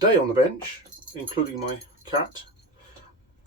Today on the bench, including my cat,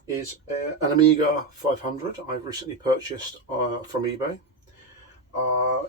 is an Amiga 500 I've recently purchased from eBay.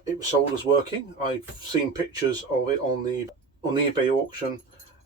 It was sold as working. I've seen pictures of it on the eBay auction.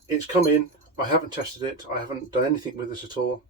It's come in. I haven't tested it. I haven't done anything with this at all.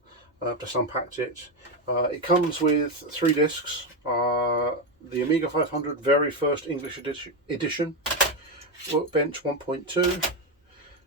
I've just unpacked it. It comes with 3 discs. The Amiga 500 very first English edition, Workbench 1.2,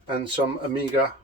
and some Amiga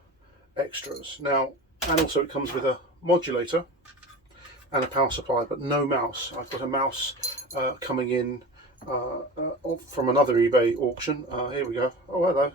extras. Now, and also it comes with a modulator and a power supply, but no mouse. I've got a mouse coming in from another eBay auction. Here we go. Oh, hello.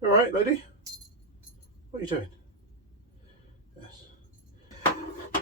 You all right, lady? What are you doing? Yes.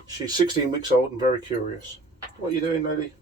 She's 16 weeks old and very curious. What are you doing, lady?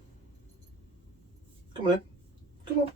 Come on in. Come on.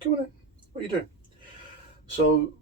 Come on in. What are you doing? So,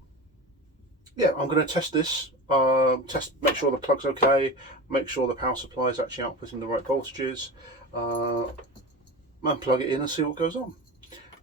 yeah, I'm going to test this. Make sure the plug's okay. Make sure the power supply is actually outputting the right voltages. And plug it in and see what goes on.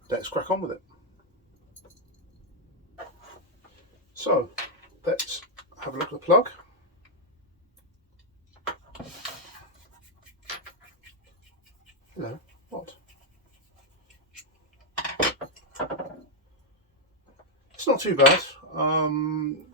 Let's crack on with it. So, let's have a look at the plug. Hello. What? It's not too bad.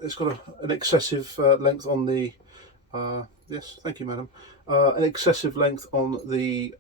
It's got an excessive length on the yes, thank you, madam. An excessive length on the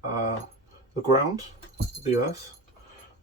ground, the earth.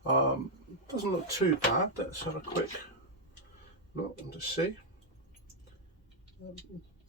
Doesn't look too bad. Let's have a quick look and just see.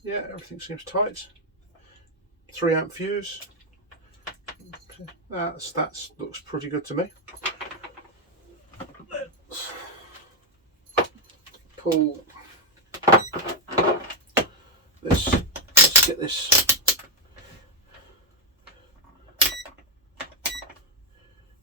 Yeah, everything seems tight. 3 amp fuse. That looks pretty good to me. Let's pull this. Let's get this.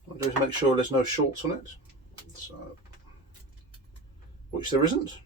What I'll do is make sure there's no shorts on it. So, which there isn't.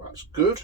That's good.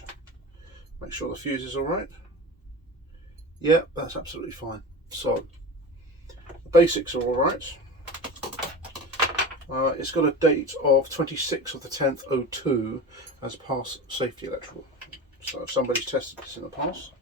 Make sure the fuse is all right. Yeah, that's absolutely fine. So, the basics are all right. It's got a date of 26th of the 10th 02 as pass safety electrical. So if somebody's tested this in the past.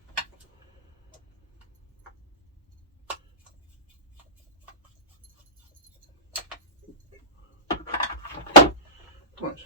Right.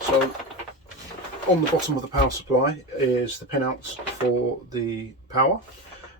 So on the bottom of the power supply is the pinouts for the power.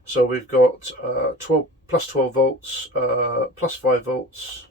So we've got 12 volts, plus 5 volts.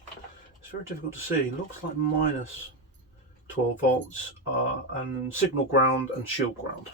It's very difficult to see. It looks like minus 12 volts, and signal ground and shield ground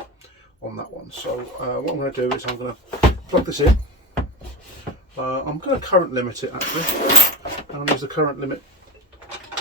on that one. So what I'm going to do is I'm going to plug this in. I'm going to current limit it actually. I'm going to use the current limit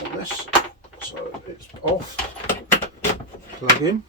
on this. So it's off. Plug in.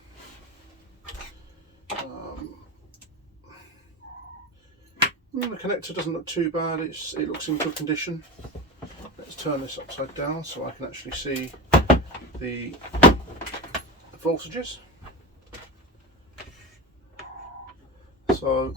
The connector doesn't look too bad. It looks in good condition. Let's turn this upside down so I can actually see the voltages. So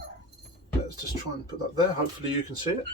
let's just try and put that there. Hopefully you can see it.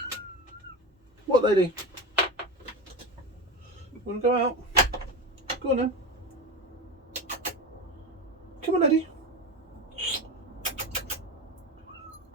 What, lady? Want to go out? Go on then. Come on, lady.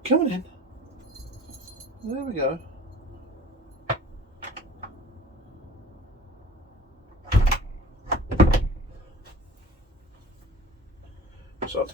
Come on in. There we go. So,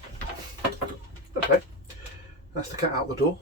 okay, that's the cat out the door.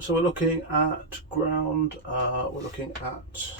So we're looking at ground, we're looking at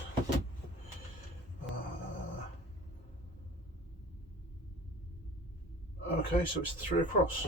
okay, so it's 3 across.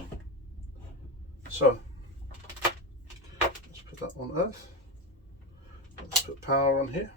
So let's put that on earth. Let's put power on here.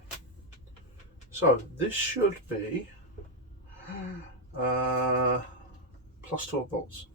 So this should be plus 12 volts.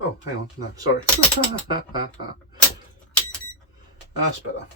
Oh, hang on, no, sorry. That's better.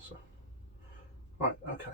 So, right, okay.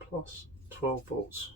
Plus 12 volts.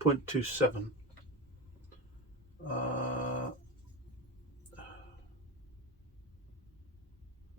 0.27.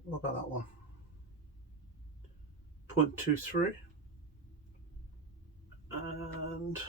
What about that one? 0.23. And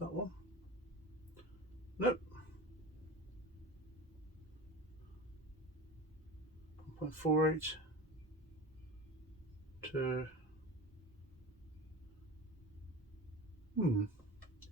that one. Nope. 1.48 to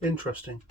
interesting.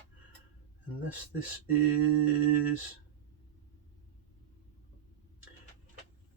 Unless this is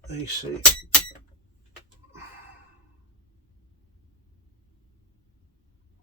AC.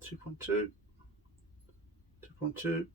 2.2, 2.2,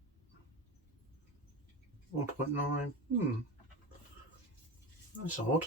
1.9. That's odd.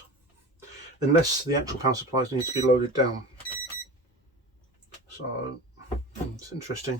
Unless the actual power supplies need to be loaded down. So it's interesting.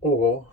Or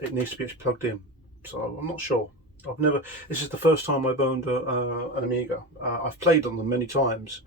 it needs to be plugged in. So I'm not sure. I've never. This is the first time I've owned an Amiga. I've played on them many times.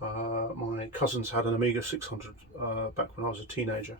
My cousins had an Amiga 600 back when I was a teenager,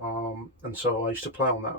and so I used to play on that.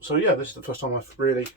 So yeah, this is the first time I've really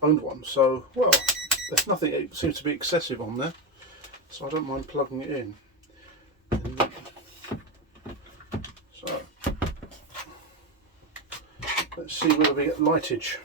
owned one. So well, there's nothing. It seems to be excessive on there, so I don't mind plugging it in. So let's see whether we get lightage.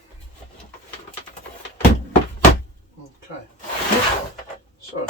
Okay, so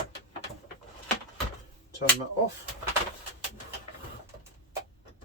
turn that off.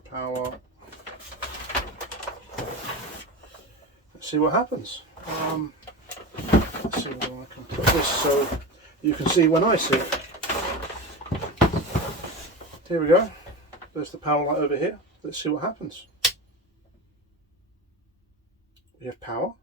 Power. Let's see what happens. Let's see whether I can put this so you can see when I see it. Here we go. There's the power light over here. Let's see what happens. We have power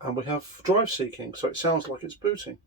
and we have drive seeking, so it sounds like it's booting.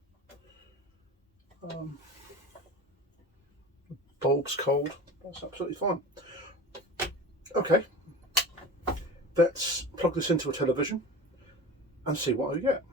Bulb's cold. That's absolutely fine. Okay, let's plug this into a television and see what I get.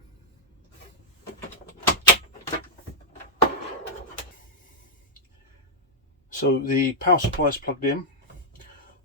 So the power supply is plugged in,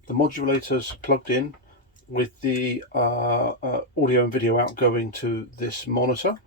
the modulator's plugged in with the audio and video outgoing to this monitor.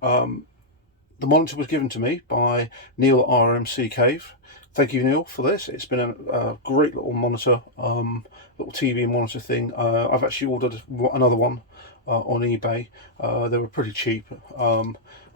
The monitor was given to me by Neil RMC Cave. Thank you, Neil, for this. It's been a great little monitor, little TV monitor thing. I've actually ordered another one on eBay. They were pretty cheap,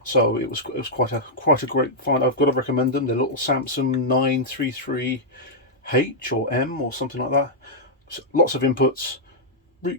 so it was quite a great find. I've got to recommend them. They're little Samsung 933H or M or something like that. So lots of inputs,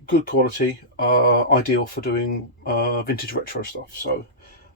good quality, ideal for doing vintage retro stuff. So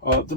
the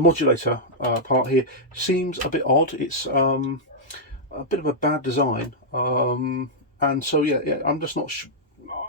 modulator part here seems a bit odd. It's a bit of a bad design, and so yeah, I'm just not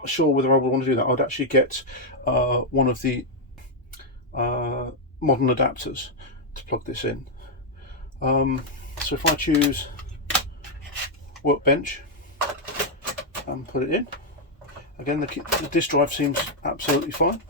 sure whether I would want to do that. I'd actually get one of the modern adapters to plug this in. So if I choose Workbench and put it in, again the disk drive seems absolutely fine,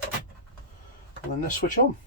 and then let's switch on.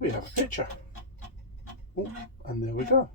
We have a picture. Ooh, and there we go.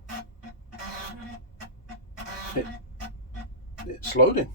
It's loading.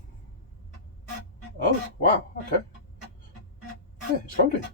Oh wow, okay. Yeah, it's loading.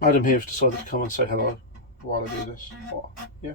Madam here has decided to come and say hello while I do this. Oh, yeah.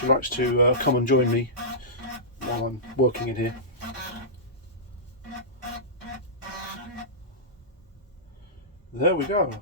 She likes to come and join me while I'm working in here. There we go.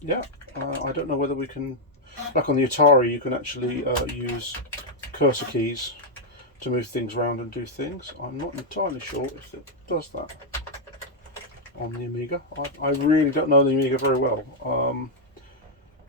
Yeah, I don't know whether we can, like on the Atari, you can actually use cursor keys to move things around and do things. I'm not entirely sure if it does that on the Amiga. I really don't know the Amiga very well.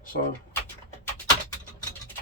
So,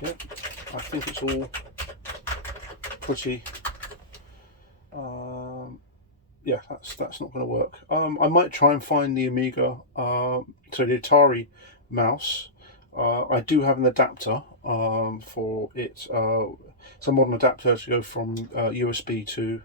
yeah, I think it's all pretty... yeah, that's not going to work. I might try and find the Amiga, so the Atari mouse, I do have an adapter for it. It's a modern adapter to go from USB to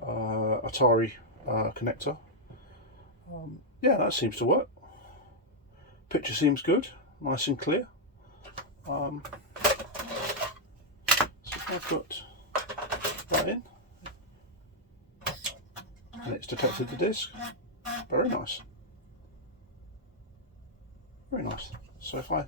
Atari connector. Yeah, that seems to work. Picture seems good, nice and clear. So if I put that in, and it's detected the disc. Very nice. Very nice. So if I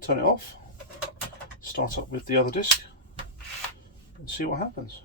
turn it off, start up with the other disc, and see what happens.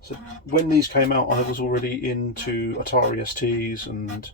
So when these came out, I was already into Atari STs and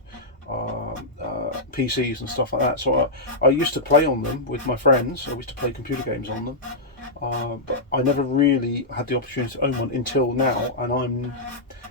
PCs and stuff like that. So I used to play on them with my friends. I used to play computer games on them. But I never really had the opportunity to own one until now, and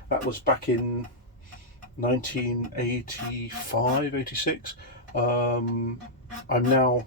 that was back in 1985, 86. I'm now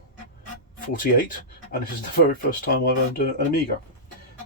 48, and this is the very first time I've owned an Amiga.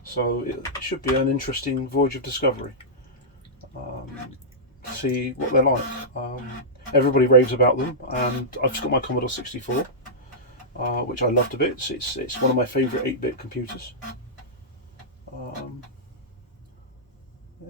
So it should be an interesting voyage of discovery. See what they're like. Everybody raves about them, and I've just got my Commodore 64. Which I loved a bit. It's one of my favourite 8-bit computers. Yeah,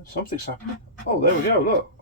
something's happening. Oh, there we go, look.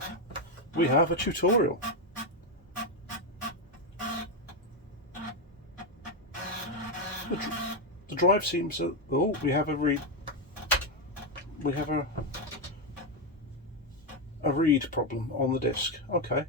We have a tutorial. The drive seems to... Oh, we have a read problem on the disk. Okay.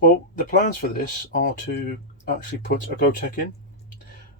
Well, the plans for this are to actually put a GoTech in.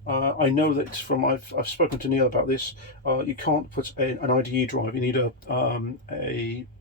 I know that I've spoken to Neil about this. You can't put an IDE drive. You need a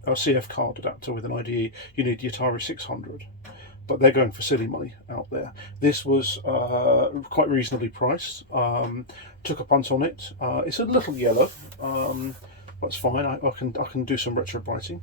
CF card adapter with an IDE. You need the Atari 600, but they're going for silly money out there. This was quite reasonably priced. Took a punt on it. It's a little yellow, but it's fine. I can do some retrobrighting.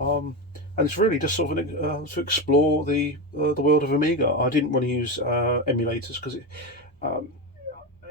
And it's really just sort of to explore the world of Amiga. I didn't want to use emulators because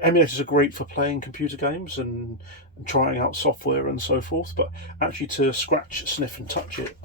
emulators are great for playing computer games and trying out software and so forth, but actually to scratch, sniff and touch it,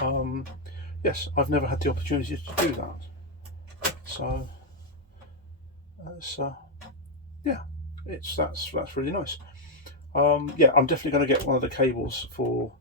yes, I've never had the opportunity to do that. So yeah, that's really nice. Yeah, I'm definitely going to get one of the cables for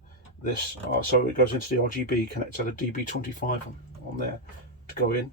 this, so it goes into the RGB connector, the DB25 on there to go in.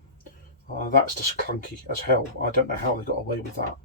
That's just clunky as hell. I don't know how they got away with that.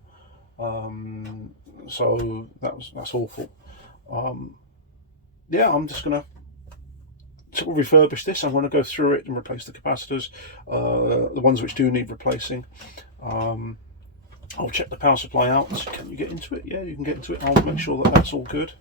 So that's awful. Yeah, I'm just gonna sort of refurbish this. I'm going to go through it and replace the capacitors, the ones which do need replacing. I'll check the power supply out. Can you get into it? Yeah, you can get into it. I'll make sure that that's all good.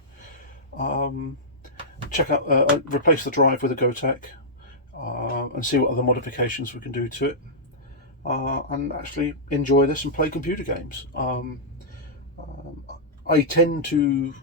Check out, replace the drive with a GoTech, and see what other modifications we can do to it. And actually enjoy this and play computer games. I tend to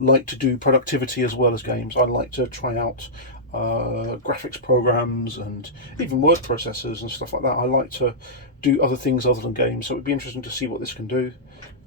like to do productivity as well as games. I like to try out graphics programs and even word processors and stuff like that. I like to do other things other than games, so it would be interesting to see what this can do.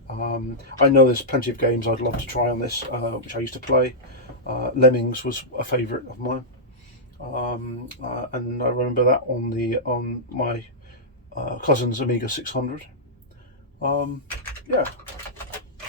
I know there's plenty of games I'd love to try on this, which I used to play. Lemmings was a favourite of mine. And I remember that on my cousin's Amiga 600. Yeah,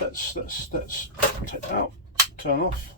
let's take that out, turn off,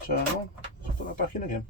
turn on, let's put that back in again.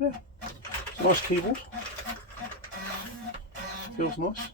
Yeah, it's a nice keyboard. Feels nice.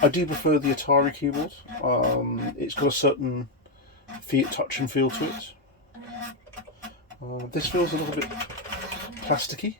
I do prefer the Atari keyboard. It's got a certain touch and feel to it. This feels a little bit plasticky.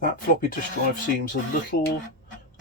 That floppy disk drive seems a little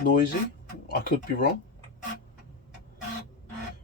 noisy. I could be wrong.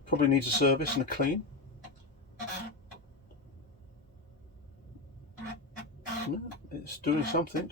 Probably needs a service and a clean. It's doing something.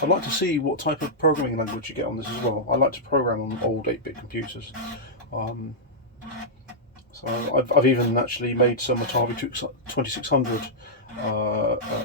I'd like to see what type of programming language you get on this as well. I like to program on old 8-bit computers. So I've even actually made some Atari 2600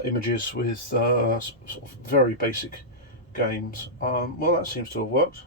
images with sort of very basic games. Well, that seems to have worked.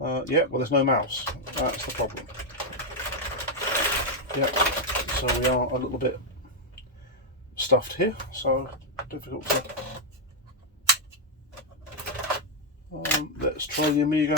Yeah, well, there's no mouse. That's the problem. Yeah, so we are a little bit stuffed here, so difficult to... let's try the Amiga.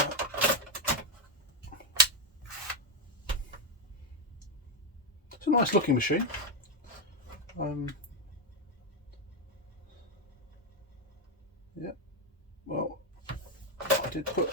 It's a nice looking machine. Yeah, well, I did put,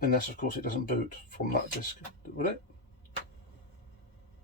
unless of course it doesn't boot from that disk, will it?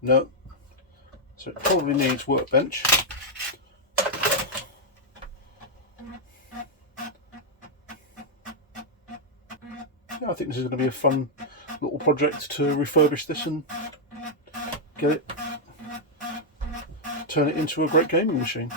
No, so it probably needs Workbench. Yeah, I think this is going to be a fun little project to refurbish this and get it, turn it into a great gaming machine.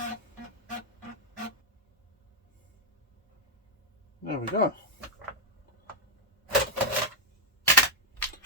There we go.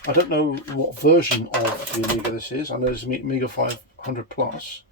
I don't know what version of the Amiga this is. I know there's Amiga 500 Plus,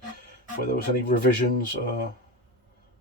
whether there was any revisions. Yeah,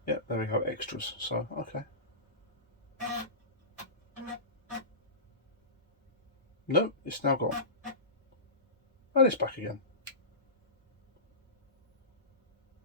there we go, extras. So, okay. No, it's now gone. And it's back again.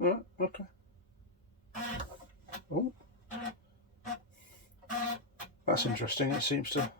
Alright, okay. Oh. That's interesting. It seems to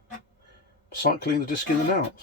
cycling the disc in and out.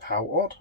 How odd.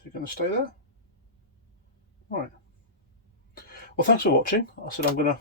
Is it going to stay there? Right. Well, thanks for watching. I said I'm going to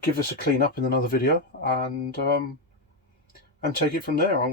give this a clean up in another video and take it from there. I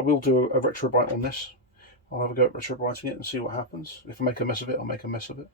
will do a retrobrite on this. I'll have a go at retrobriting it and see what happens. If I make a mess of it, I'll make a mess of it.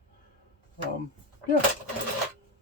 Yeah,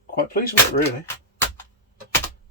quite pleased with it, really.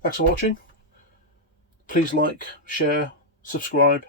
Thanks for watching. Please like, share, subscribe.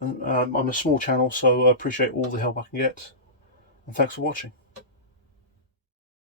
And I'm a small channel, so I appreciate all the help I can get. And thanks for watching.